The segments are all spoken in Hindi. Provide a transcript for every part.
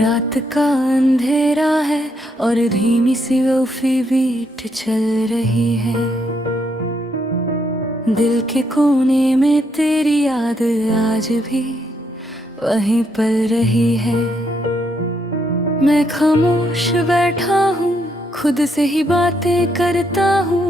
रात का अंधेरा है और धीमी सी लोफी बीट चल रही है। दिल के कोने में तेरी याद आज भी वहीं पल रही है। मैं खामोश बैठा हूँ, खुद से ही बातें करता हूँ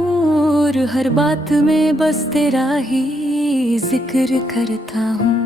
और हर बात में बस तेरा ही जिक्र करता हूँ।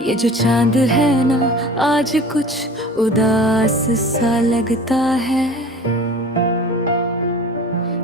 ये जो चांद है ना, आज कुछ उदास सा लगता है।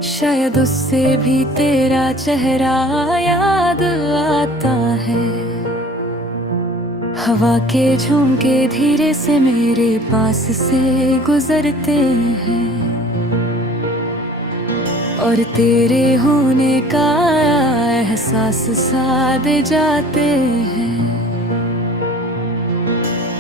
शायद उससे भी तेरा चेहरा याद आता है। हवा के झोंके धीरे से मेरे पास से गुजरते हैं और तेरे होने का एहसास सा दे जाते हैं।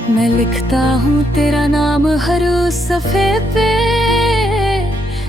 मैं लिखता हूँ तेरा नाम हर उस सफ़े पे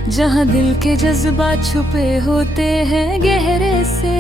जहाँ दिल के जज्बात छुपे होते हैं गहरे से।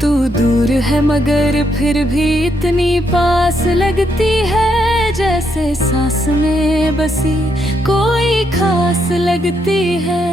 तू दूर है मगर फिर भी इतनी पास लगती है, जैसे सांस में बसी कोई खास लगती है।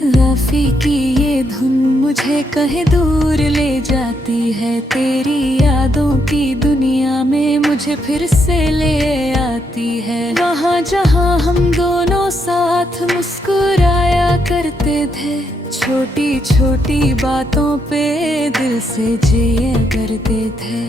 रफ़ी की ये धुन मुझे कहीं दूर ले जाती है, तेरी यादों की दुनिया में मुझे फिर से ले आती है। वहाँ जहाँ हम दोनों साथ मुस्कुराया करते थे, छोटी छोटी बातों पे दिल से जिया करते थे।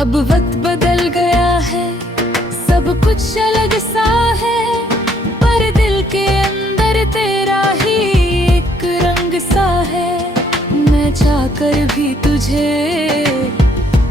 अब वक्त बदल गया है, सब कुछ अलग सा है, पर दिल के अंदर तेरा ही एक रंग सा है। मैं चाहकर भी तुझे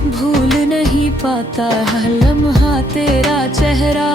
भूल नहीं पाता, हर लम्हा तेरा चेहरा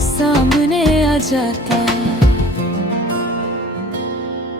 सामने आ जाता।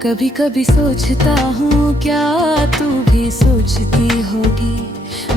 कभी कभी सोचता हूँ क्या तू भी सोचती होगी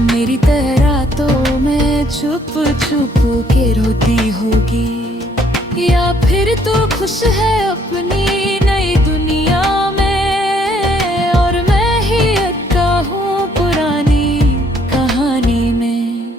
मेरी तरह, तो मैं चुप चुप के रोती होगी। या फिर तू खुश है अपनी नई दुनिया में और मैं ही अटका हूँ पुरानी कहानी में।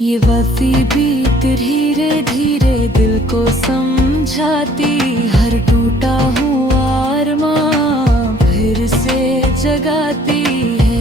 ये वफ़ी बीत धीरे धीरे दिल को समझाती, हर टूटा हुआ अरमां फिर से जगाती है।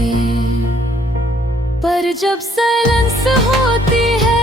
पर जब साइलेंस होती है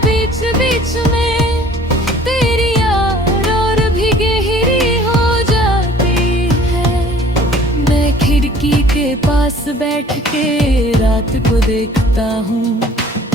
बीच बीच में, तेरी याद और भी गहरी हो जाती है। मैं खिड़की के पास बैठ के रात को देखता हूँ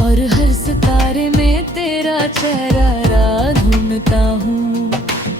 और हर सितारे में तेरा चेहरा ढूंढता हूँ।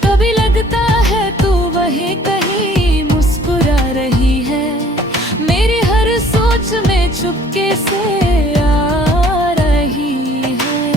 कभी लगता है तू वहीं कहीं मुस्कुरा रही है, मेरी हर सोच में चुपके से आ रही है।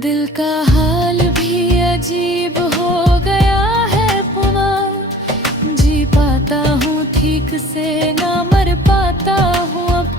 दिल का हाल भी अजीब हो गया है पुनः, जी पाता हूँ ठीक से ना मर पाता हूँ अब।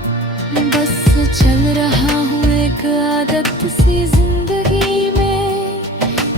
बस चल रहा हूँ एक आदत सी जिंदगी में,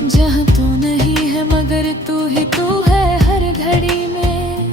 जहाँ तू नहीं है मगर तू ही तू है हर घड़ी में।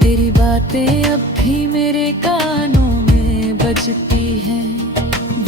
तेरी बातें अब भी मेरे कानों में बजती हैं,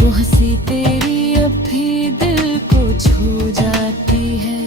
वो हंसी तेरी अब भी दिल को छू जाती है।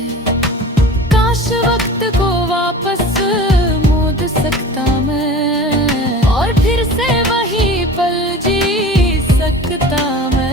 काश वक्त को वापस मोड़ सकता मैं और फिर से वही पल जी सकता मैं।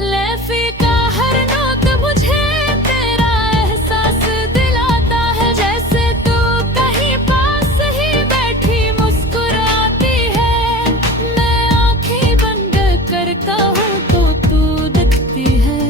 लैफी का हर नोट मुझे तेरा एहसास दिलाता है, जैसे तू कहीं पास ही बैठी मुस्कुराती है। मैं आंखें बंद करता हूँ तो तू दिखती है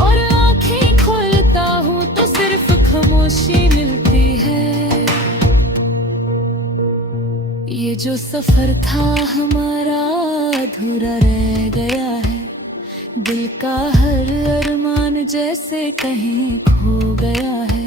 और आंखें खोलता हूँ तो सिर्फ खामोशी मिलती है। ये जो सफर था हमारा अधूरा रह गया है, दिल का हर अरमान जैसे कहीं खो गया है।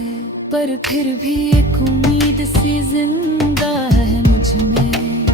पर फिर भी एक उम्मीद सी जिंदा है मुझ में,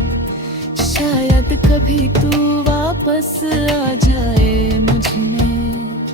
शायद कभी तू वापस आ जाए मुझ में।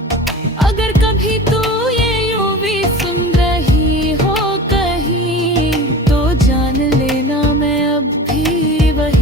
अगर कभी तू ये यूं भी सुन रही हो कहीं, तो जान लेना मैं अब भी वही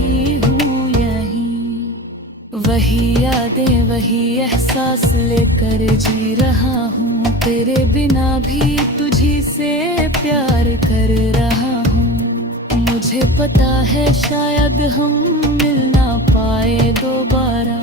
वही यादें वही एहसास लेकर जी रहा हूँ। तेरे बिना भी तुझी से प्यार कर रहा हूँ। मुझे पता है शायद हम मिल ना पाए दोबारा,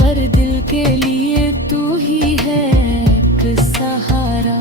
पर दिल के लिए तू ही है एक सहारा।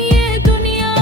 ये दुनिया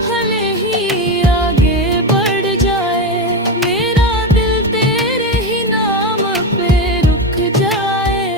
भले ही आगे बढ़ जाए, मेरा दिल तेरे ही नाम पे रुक जाए।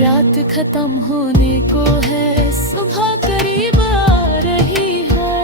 रात खत्म होने को है, सुबह करीब आ रही है।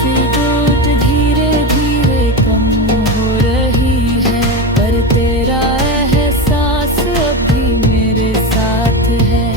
ये दूत धीरे धीरे कम हो रही है, पर तेरा एहसास अभी मेरे साथ है।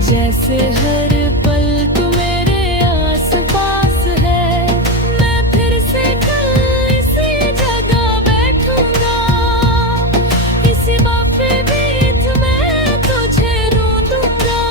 जैसे हर पल तू मेरे आस पास है, मैं फिर से कल इसी जगह बैठूंगा। इसी बात पे बीत मैं तुझे ढूंढूंगा।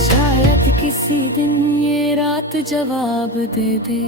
शायद किसी दिन ये रात जवाब दे दे,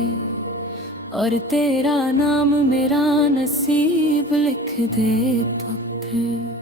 और तेरा नाम मेरा नसीब लिख दे तो फिर।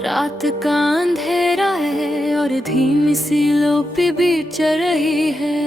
रात का अंधेरा है और धीमी सी लो पे बीत चल रही है।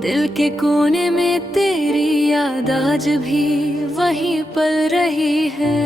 दिल के कोने में तेरी याद आज भी वहीं पल रही है।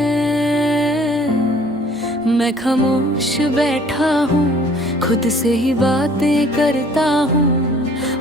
मैं खामोश बैठा हूँ, खुद से ही बातें करता हूँ,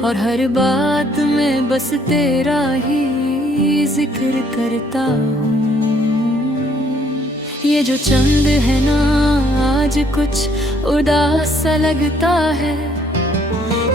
और हर बात में बस तेरा ही जिक्र करता हूँ। ये जो चंद है ना आज कुछ उदास सा लगता है,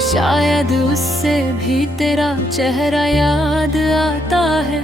शायद उससे भी तेरा चेहरा याद आता है।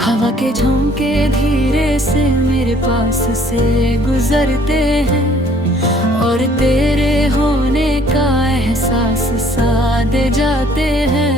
हवा के झोंके धीरे से मेरे पास से गुजरते हैं, और तेरे होने का एहसास सा दे जाते हैं।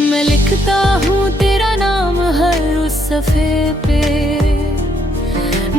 मैं लिखता हूँ तेरा नाम हर उस सफ़े पे,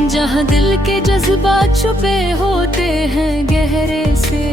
जहाँ दिल के जज्बात छुपे होते हैं गहरे से।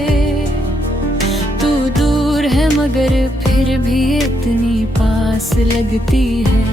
तू दूर है मगर फिर भी इतनी पास लगती है,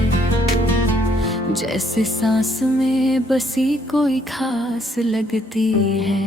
जैसे सांस में बसी कोई खास लगती है।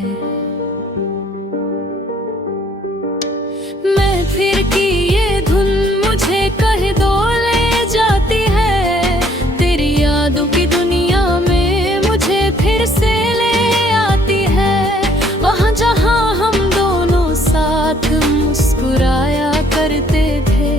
मैं फिर की ये धुन मुझे कह दो ले जाती है, तेरी यादों की दुनिया में मुझे फिर से ले आती है। वहाँ जहाँ हम दोनों साथ मुस्कुराया करते थे,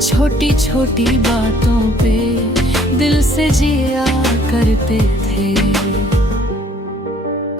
छोटी छोटी बातों पे दिल से जिया करते थे।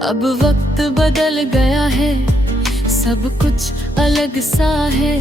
अब वक्त बदल गया है, सब कुछ अलग सा है,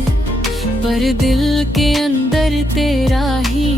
पर दिल के अंदर तेरा ही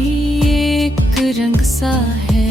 एक रंग सा है।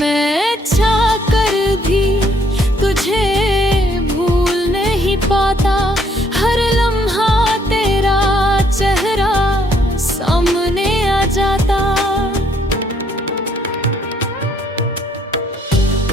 मैं चाह कर भी तुझे भूल नहीं पाता, हर लम्हा तेरा चेहरा सामने आ जाता।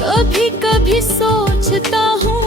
कभी कभी सोचता हूँ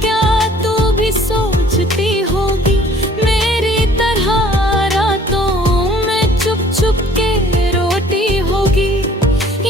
क्या तू भी सोचती होगी मेरी तरह, रातों में चुप चुप के रोती होगी,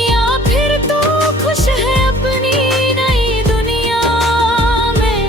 या फिर तू खुश है अपनी नई दुनिया में,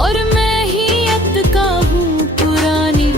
और मैं ही अटका हूँ पुरानी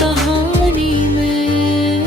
कहानी में।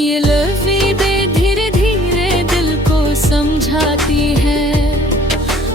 ये लफ्ज़ें धीरे धीरे दिल को समझाती है,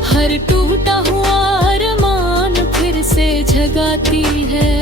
हर टूटा हुआ अरमान फिर से जगाती है।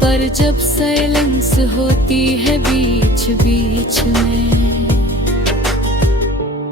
पर जब साइलेंस होती है बीच बीच में,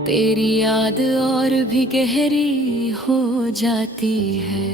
तेरी याद और भी गहरी हो जाती है।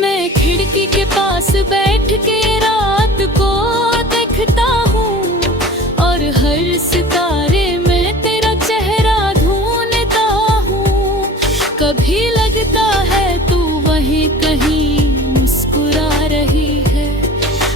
मैं खिड़की के पास बैठ के रात को देखता हूँ, और हर सितारे में तेरा चेहरा ढूंढता हूँ। कभी लगता है तू वहीं कहीं मुस्कुरा रही है,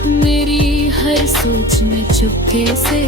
मेरी हर सोच में चुपके से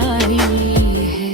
आई है।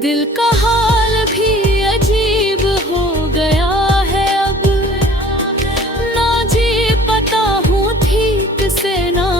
दिल का हाल भी अजीब हो गया है अब, ना जी पता हूँ ठीक से ना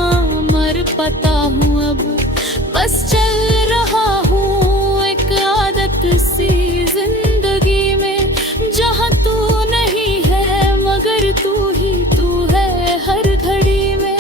मर पता हूँ अब। बस चल रहा हूँ एक आदत सी जिंदगी में, जहाँ तू नहीं है मगर तू ही तू है हर घड़ी में।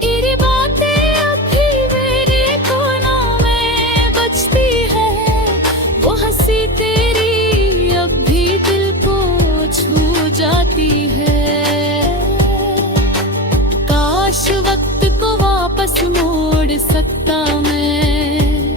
तेरी बातें अब भी मेरे कोनों में बजती है, वो हंसी तेरी अब भी दिल को छू जाती है। काश वक्त को वापस मोड़ सकता मैं,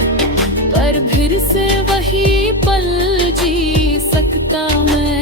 पर फिर से वही पल जी सकता मैं।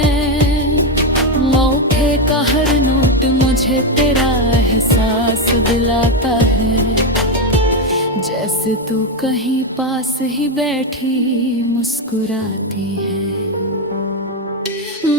मौके का हर नोट मुझे तेरा एहसास दिलाता है, जैसे तू कहीं पास ही बैठी मुस्कुराती है।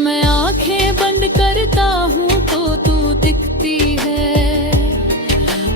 मैं आंखें बंद करता हूँ तो तू दिखती है,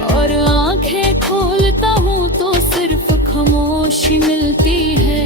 और आंखें खोलता हूँ तो सिर्फ खामोशी मिलती है।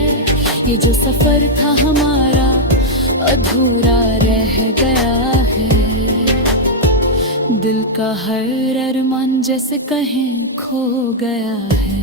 ये जो सफर था हमारा अधूरा रह गया है, दिल का हर अरमान जैसे कहीं खो गया है।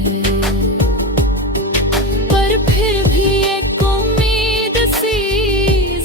पर फिर भी एक उम्मीद सी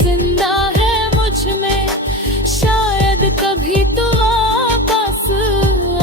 जिंदा है मुझ में, शायद कभी तू वापस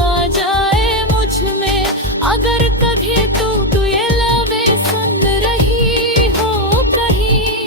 आ जाए मुझ में। अगर कभी तू ये लबे सुन रही हो कहीं,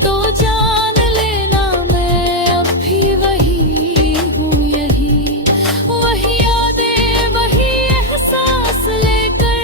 तो जान लेना मैं अब भी वही हूँ यही। वही यादें वही एहसास लेकर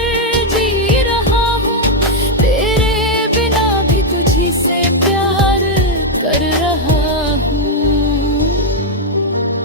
जी रहा हूँ, तेरे बिना भी तुझी से प्यार कर रहा हूँ।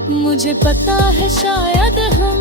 मुझे पता है शायद हम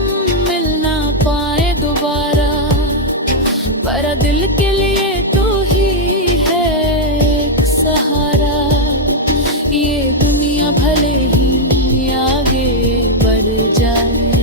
मिल ना पाए दोबारा, पर दिल के लिए तू ही है एक सहारा। ये दुनिया भले ही आगे बढ़ जाए,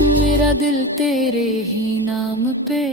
मेरा दिल तेरे ही नाम पे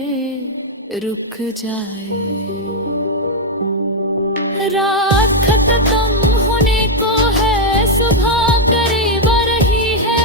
रुक जाए। रात खत्म होने को है, सुबह करीब आ रही है।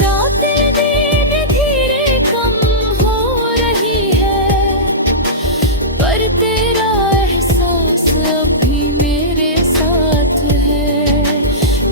रातें धीरे धीरे कम हो रही है, पर तेरा एहसास अभी मेरे साथ है।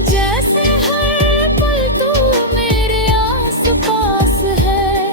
जैसे हर पल तू मेरे आस पास है,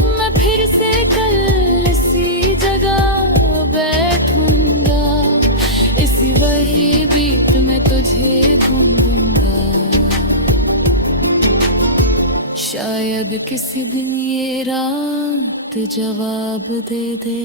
मैं फिर से कल इसी जगह बैठूंगा, इसी वही बीत में तुझे ढूंढूंगा। शायद किसी दिन ये रात जवाब दे दे,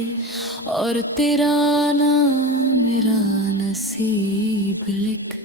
और तेरा नाम मेरा नसीब लिख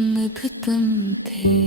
मैं खत्म थे।